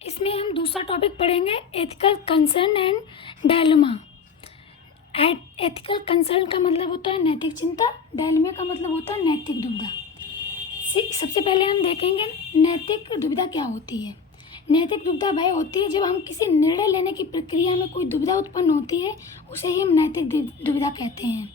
इसमें हम दूसरा टॉपिक पढ़ेंगे, ethical concern and dilemma. Ethical concern का मतलब होता है नैतिक चिंता, डायलेमा का मतलब होता है नैतिक दुविधा। सबसे पहले हम देखेंगे नैतिक दुविधा क्या होती है। नैतिक दुविधा वह होती है जब हम किसी निर्णय लेने की प्रक्रिया में कोई दुविधा उत्पन्न होती है, उसे ही हम नैतिक दुविधा कहते हैं।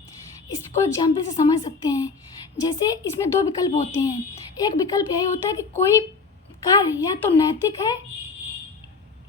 इसको एग्जाम्पल से समझ सकते हैं। जैसे इसमें दो विकल्प होते हैं। एक विकल्प यह होता है कि कोई कार्य या तो नैतिक है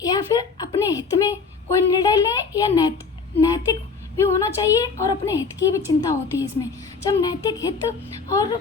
या फिर अपने हित में कोई निर्णय लें, या नैतिक भी होना चाहिए और अपने हित की भी चिंता होती है इसमें। जब नैतिक हित और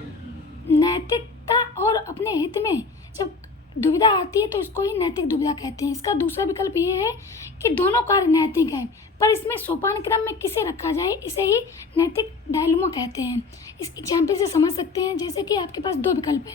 नैतिकता और अपने हित में जब दुविधा आती है तो इसको ही नैतिक दुविधा कहते हैं। इसका दूसरा विकल्प ये है कि दोनों कार्य नैतिक हैं, पर इसमें सोपान क्रम में किसे रखा जाए, इसे ही नैतिक डायलेमा कहते हैं। इस एग्जाम्पल से समझ सकते हैं। जैसे कि आपके पास दो विकल्प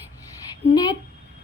हैं।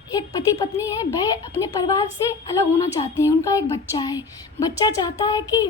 एक पति पत्नी है, वह अपने परिवार से अलग होना चाहते हैं। उनका एक बच्चा है। बच्चा चाहता है कि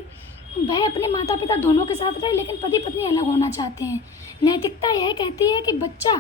वह अपने माता पिता दोनों के साथ रहे, लेकिन पति पत्नी अलग होना चाहते हैं। नैतिकता यह कहती है कि बच्चा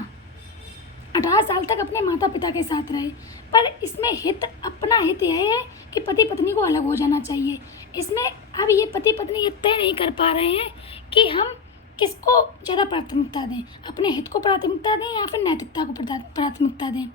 18 साल तक अपने माता पिता के साथ रहे, पर इसमें अपना हित यह है कि पति पत्नी को अलग हो जाना चाहिए। इसमें अब ये पति पत्नी ये तय नहीं कर पा रहे हैं कि हम किसको ज़्यादा प्राथमिकता दें, अपने हित को प्राथमिकता दें या फिर नैतिकता को प्राथमिकता दें।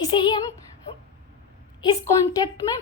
इसे ही हम इस कॉन्टेक्स्ट में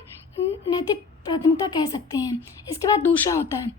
नैतिक प्राथमिकता कह सकते हैं। इसके बाद दूसरा होता है,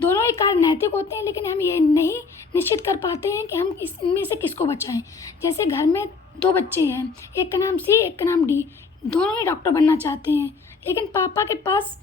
दोनों ही कार्य नैतिक होते हैं, लेकिन हम ये नहीं निश्चित कर पाते हैं कि हम इनमें से किसको बचाएं। जैसे घर में दो बच्चे हैं, एक का नाम सी, एक का नाम डी। दोनों ही डॉक्टर बनना चाहते हैं, लेकिन पापा के पास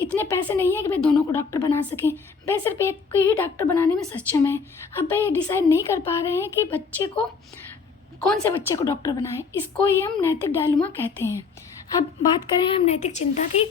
इतने पैसे नहीं है कि वे दोनों को डॉक्टर बना सकें। वे सिर्फ एक को ही डॉक्टर बनाने में सक्षम है। अब वे डिसाइड नहीं कर पा रहे हैं कि कौन से बच्चे को डॉक्टर बनाएं। इसको ही हम नैतिक डायलेमा कहते हैं। अब बात करें हम नैतिक चिंता की।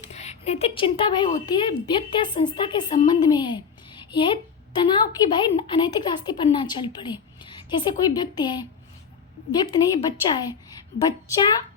नैतिक चिंता वह होती है व्यक्ति या संस्था के संबंध में है। यह तनाव कि भाई अनैतिक रास्ते पर ना चल पड़े। जैसे कोई व्यक्ति है, व्यक्ति नहीं, बच्चा है।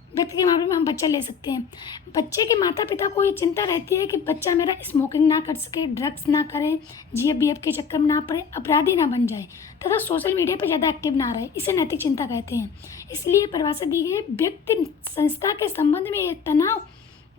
व्यक्ति के मामले में हम बच्चा ले सकते हैं। बच्चे के माता पिता को ये चिंता रहती है कि बच्चा मेरा स्मोकिंग ना कर सके, ड्रग्स ना करे, GF-BF के चक्कर में ना पड़े, अपराधी ना बन जाए तथा सोशल मीडिया पर ज़्यादा एक्टिव ना रहे। इसे नैतिक चिंता कहते हैं। इसलिए परिभाषा दी गई व्यक्ति संस्था के संबंध में ये तनाव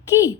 कि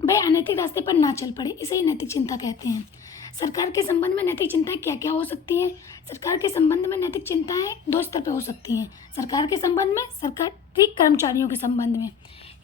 भाई अनैतिक रास्ते पर ना चल पड़े, इसे ही नैतिक चिंता कहते हैं। सरकार के संबंध में नैतिक चिंताएं क्या क्या हो सकती हैं। सरकार के संबंध में नैतिक चिंताएं दो स्तर पर हो सकती हैं। सरकार के संबंध में, सरकारी कर्मचारियों के संबंध में।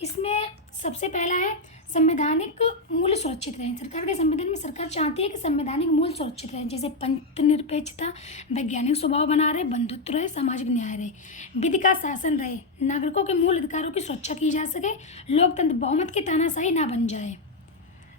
इसमें सबसे पहला है संवैधानिक मूल्य सुरक्षित रहें। सरकार के संविधान में सरकार चाहती है कि संवैधानिक मूल्य सुरक्षित रहें, जैसे पंथनिरपेक्षता, वैज्ञानिक स्वभाव बना रहे, बंधुत्व रहे, सामाजिक न्याय रहे, विधि का शासन रहे, नागरिकों के मूल अधिकारों की सुरक्षा की जा सके, लोकतंत्र बहुमत की तानाशाही ना बन जाए।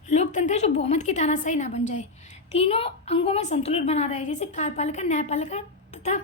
लोकतंत्र जो बहुमत की तानाशाही ना बन जाए। तीनों अंगों में संतुलन बना रहे, जैसे कार्यपालिका, न्यायपालिका तथा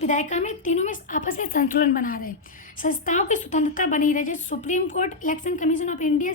विधायिका में, तीनों में आपस में संतुलन बना रहे। संस्थाओं की स्वतंत्रता बनी रहे, जैसे supreme court, election commission of India,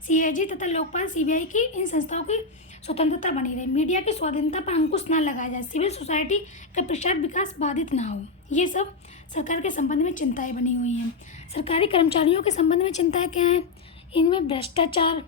CAG तथा लोकपाल, CBI की, इन संस्थाओं की स्वतंत्रता बनी रहे। मीडिया की स्वाधीनता पर अंकुश ना लगाया जाए, सिविल सोसाइटी का प्रचार विकास बाधित ना हो। ये सब सरकार के संबंध में चिंताएं बनी हुई हैं। सरकारी कर्मचारियों के संबंध में चिंताएं क्या हैं। इनमें भ्रष्टाचार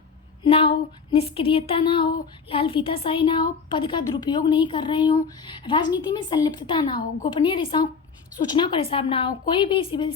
ना हो, निष्क्रियता ना हो, लाल फीताशाही ना हो, पद का दुरुपयोग नहीं कर रहे हो, राजनीति में संलिप्तता ना हो, गोपनीय सूचनाओं का रिसाव ना हो। कोई भी सिविल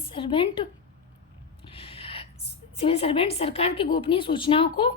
सर्वेंट सरकार की गोपनीय सूचनाओं को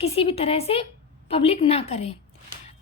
किसी भी तरह से पब्लिक ना करे।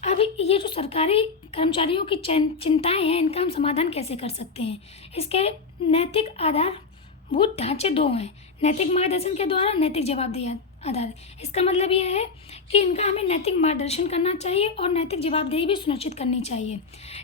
अब ये जो सरकारी कर्मचारियों की चिंताएं हैं, इनका हम समाधान कैसे कर सकते हैं। इसके नैतिक आधारभूत ढांचे दो हैं, नैतिक मार्गदर्शन के द्वारा, नैतिक जवाबदेही आधार। इसका मतलब यह है कि इनका हमें नैतिक मार्गदर्शन करना चाहिए और नैतिक जवाबदेही भी सुनिश्चित करनी चाहिए।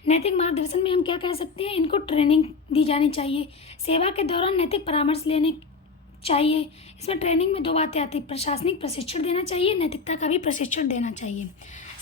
नैतिक मार्गदर्शन में हम क्या कह सकते हैं, इनको ट्रेनिंग दी जानी चाहिए, सेवा के दौरान नैतिक परामर्श लेने चाहिए। इसमें ट्रेनिंग में दो बातें आती हैं, प्रशासनिक प्रशिक्षण देना चाहिए, नैतिकता का भी प्रशिक्षण देना चाहिए।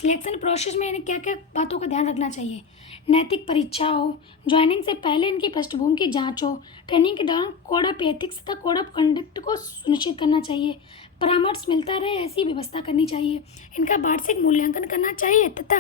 सिलेक्शन प्रोसेस में इन्हें क्या क्या बातों का ध्यान रखना चाहिए। नैतिक परीक्षा हो, ज्वाइनिंग से पहले इनकी पृष्ठभूमि की जांच हो, ट्रेनिंग के दौरान कोड ऑफ एथिक्स तथा कोड ऑफ कंडक्ट को सुनिश्चित करना चाहिए, परामर्श मिलता रहे ऐसी व्यवस्था करनी चाहिए। इनका वार्षिक मूल्यांकन करना चाहिए तथा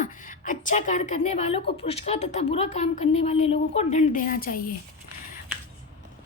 अच्छा कार्य करने वालों को पुरस्कार तथा बुरा काम करने वाले लोगों को दंड देना चाहिए।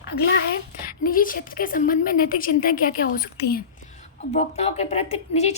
अगला है निजी क्षेत्र के संबंध में नैतिक चिंताएं क्या क्या हो सकती हैं। उपभोक्ताओं के प्रति निजी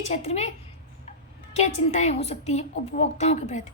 क्षेत्र में क्या चिंताएं हो सकती हैं। उपभोक्ताओं के प्रति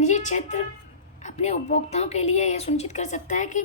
निजी क्षेत्र अपने उपभोक्ताओं के लिए यह सुनिश्चित कर सकता है कि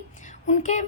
उनके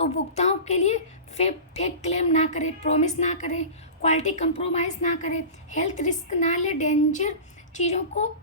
उपभोक्ताओं के लिए फेक क्लेम ना करे, प्रॉमिस ना करे, क्वालिटी कंप्रोमाइज़ ना करे, हेल्थ रिस्क ना ले, डेंजर चीज़ों को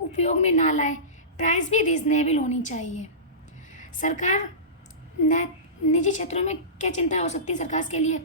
उपयोग में ना लाए, प्राइस भी रीजनेबल होनी चाहिए। सरकार निजी क्षेत्रों में क्या चिंता हो सकती है सरकार के लिए?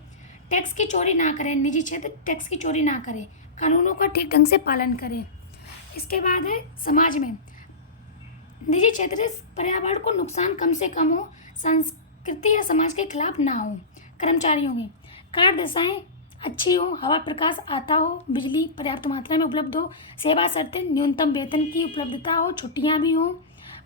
टैक्स की चोरी ना करें, निजी क्षेत्र टैक्स की चोरी ना करें, कानूनों का ठीक ढंग से पालन करें। इसके बाद है समाज में निजी क्षेत्र पर्यावरण को नुकसान कम से कम हो, संस्कृति या समाज के खिलाफ ना हो। कर्मचारियों में कार्य दशाएँ अच्छी हो, हवा प्रकाश आता हो, बिजली पर्याप्त मात्रा में उपलब्ध हो, सेवा शर्तें न्यूनतम वेतन की उपलब्धता हो, छुट्टियां भी हो।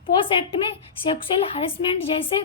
पोस्ट एक्ट में सेक्सुअल हरेसमेंट जैसे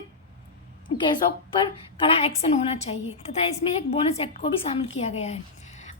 केसों पर कड़ा एक्शन होना चाहिए तथा इसमें एक बोनस एक्ट को भी शामिल किया गया है।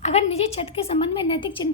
अगर निजी क्षेत्र के संबंध में नैतिक चिंता